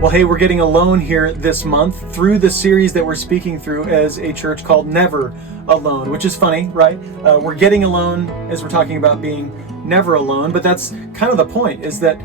Well, hey, we're getting alone here this month through the series that we're speaking through as a church called Never Alone, which is funny, right? We're getting alone as we're talking about being never alone, but that's kind of the point, is that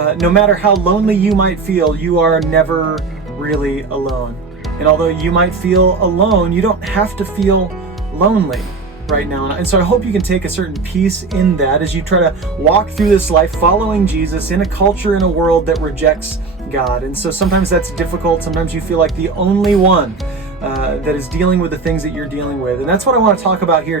no matter how lonely you might feel, you are never really alone. And although you might feel alone, you don't have to feel lonely right now. And so I hope you can take a certain peace in that as you try to walk through this life following Jesus in a culture, in a world that rejects God. And so sometimes that's difficult. Sometimes you feel like the only one that is dealing with the things that you're dealing with. And that's what I want to talk about here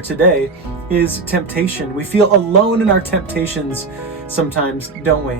today is temptation. We feel alone in our temptations sometimes, don't we?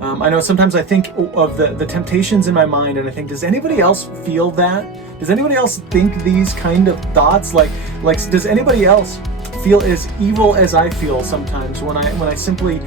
I know sometimes I think of the temptations in my mind and I think, does anybody else feel that? Does anybody else think these kind of thoughts? Like does anybody else feel as evil as I feel sometimes when I simply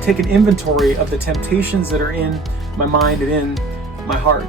take an inventory of the temptations that are in my mind and in my heart?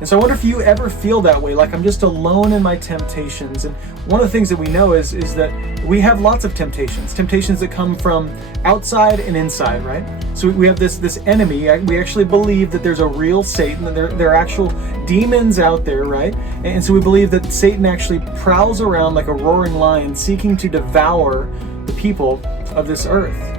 And so I wonder if you ever feel that way, like I'm just alone in my temptations. And one of the things that we know is that we have lots of temptations that come from outside and inside, right? So we have this enemy. We actually believe that there's a real Satan, that there are actual demons out there, right? And so we believe that Satan actually prowls around like a roaring lion seeking to devour the people of this earth.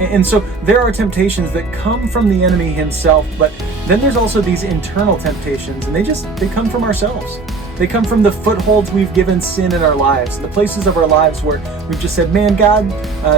And so there are temptations that come from the enemy himself, but then there's also these internal temptations, and they come from ourselves. They come from the footholds we've given sin in our lives, the places of our lives where we've just said, man, God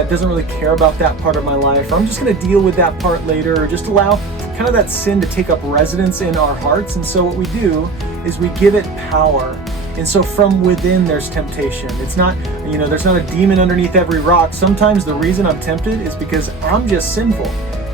doesn't really care about that part of my life, or I'm just going to deal with that part later, or just allow kind of that sin to take up residence in our hearts. And so what we do is we give it power. And so from within there's temptation. It's not, there's not a demon underneath every rock. Sometimes the reason I'm tempted is because I'm just sinful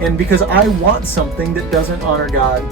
and because I want something that doesn't honor God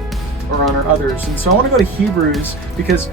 or honor others. And so I want to go to Hebrews because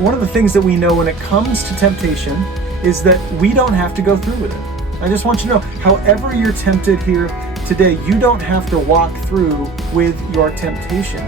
one of the things that we know when it comes to temptation is that we don't have to go through with it. I just want you to know, however you're tempted here today, you don't have to walk through with your temptation.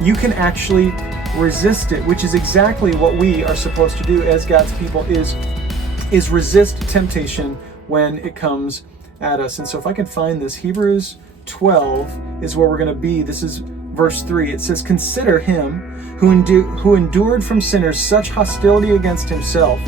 You can actually resist it, which is exactly what we are supposed to do as God's people, is resist temptation when it comes at us. And so if I can find this, Hebrews 12 is where we're going to be. This is verse 3. It says, consider him who endured from sinners such hostility against himself,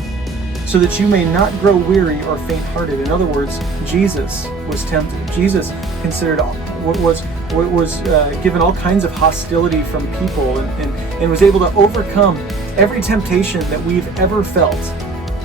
so that you may not grow weary or faint-hearted. In other words, Jesus was tempted. Jesus considered was given all kinds of hostility from people and was able to overcome every temptation that we've ever felt.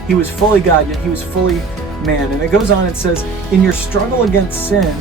He was fully God, yet he was fully man. And it goes on and says, in your struggle against sin,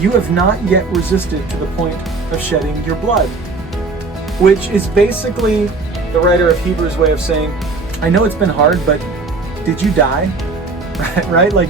you have not yet resisted to the point of shedding your blood. Which is basically the writer of Hebrews' way of saying, I know it's been hard, but did you die? Right? Like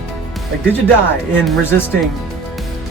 did you die in resisting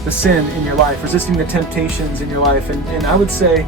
the sin in your life, resisting the temptations in your life? And I would say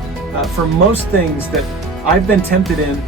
for most things that I've been tempted in,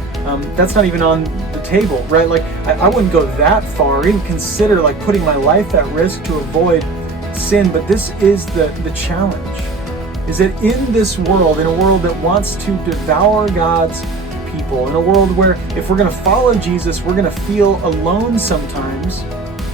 that's not even on the table, right? Like I wouldn't go that far or even consider like putting my life at risk to avoid sin. But this is the challenge, is that in this world, in a world that wants to devour God's people, in a world where if we're going to follow Jesus, we're going to feel alone sometimes.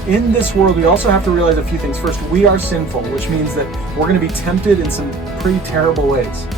In this world, we also have to realize a few things. First, we are sinful, which means that we're going to be tempted in some pretty terrible ways.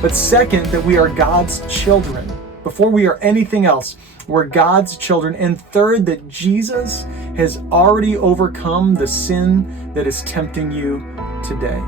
But second, that we are God's children. Before we are anything else, we're God's children. And third, that Jesus has already overcome the sin that is tempting you today.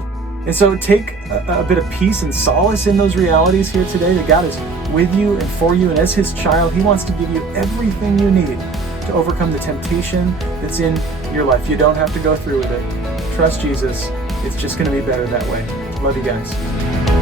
And so take a bit of peace and solace in those realities here today, that God is with you and for you. And as his child, he wants to give you everything you need to overcome the temptation that's in your life. You don't have to go through with it. Trust Jesus. It's just going to be better that way. Love you guys.